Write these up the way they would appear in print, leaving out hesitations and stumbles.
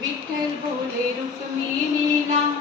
विठ्ठल बोले रुक्मिणीला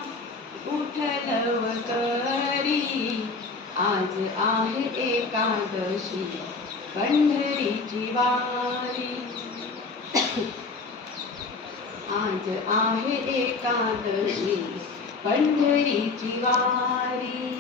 उठलव करी, आज आहे एकादशी पंढरीची वारी. आज आहे एकादशी पंढरीची वारी.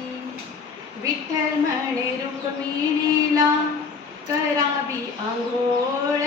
विठ्ठल म्हणे रुक्मिणीला करावी आंघोळ.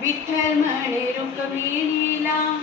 विठ्ठल म्हणे रुक्मिणीला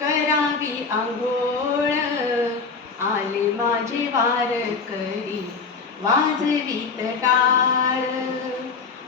करावी आंघोळ. आले माझे वारकरी वाजवीत टाळ.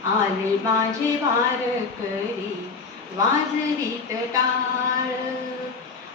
आले माझे वारकरी वाजवीत टाळ.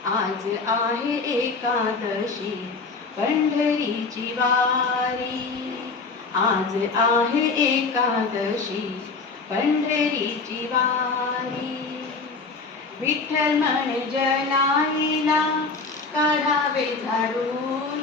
आज आहे एकादशी पंढरीची वारी. आज आहे एकादशी पंढरीची वारी. विठ्ठल म्हणे जनाईला काढावे झाडून.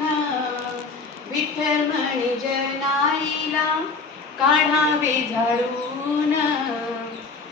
विठ्ठल म्हणे जनाईला काढावे झाडून.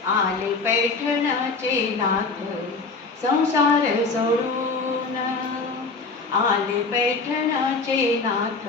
आले पैठणचे नाथ संसार सोडून. आले पैठणचे नाथ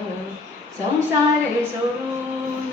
संसार सोडून.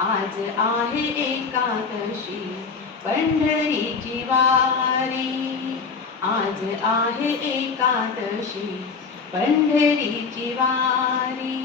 आज आहे एकादशी पंढरीची वारी. आज आहे एकादशी पंढरीची वारी.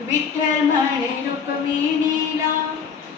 विठ्ठल म्हणे रुक्मिणीला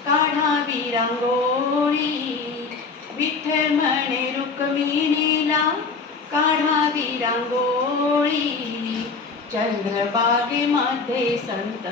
काढावी रांगोळी. विठ्ठल म्हणे रुक्मिणीला काढावी रांगोळी. चंद्रभागेमध्ये संत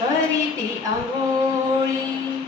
करीती आंघोळी.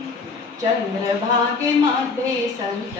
चंद्रभागेमध्ये संत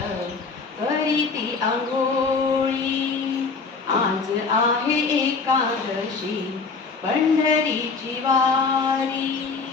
करीती आंघोळी. आज आहे एकादशी पंढरीची वारी.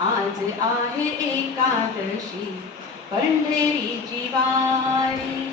आज आहे एकादशी पंढरीची वारी.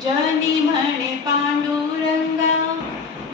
जनी म्हणे पांडुरंगा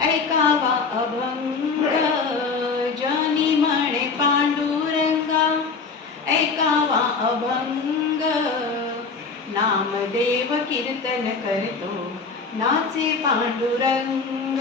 ऐकावा अभंग. जनी म्हणे पांडुरंगा ऐकावा अभंग. नामदेव कीर्तन करतो नाचे पांडुरंग.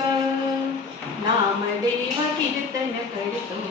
नामदेव कीर्तन करतो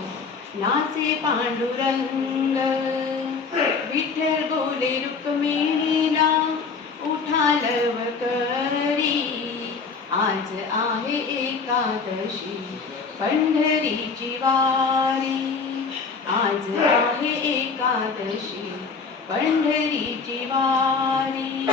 नाचे पांडुरंग. विठ्ठल बोले रुक्मिणीला उठालव करी. आज आहे एकादशी पंढरीची वारी. आज आहे एकादशी पंढरीची वारी.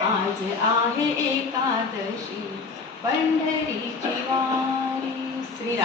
आज आहे एकादशी पंढरीची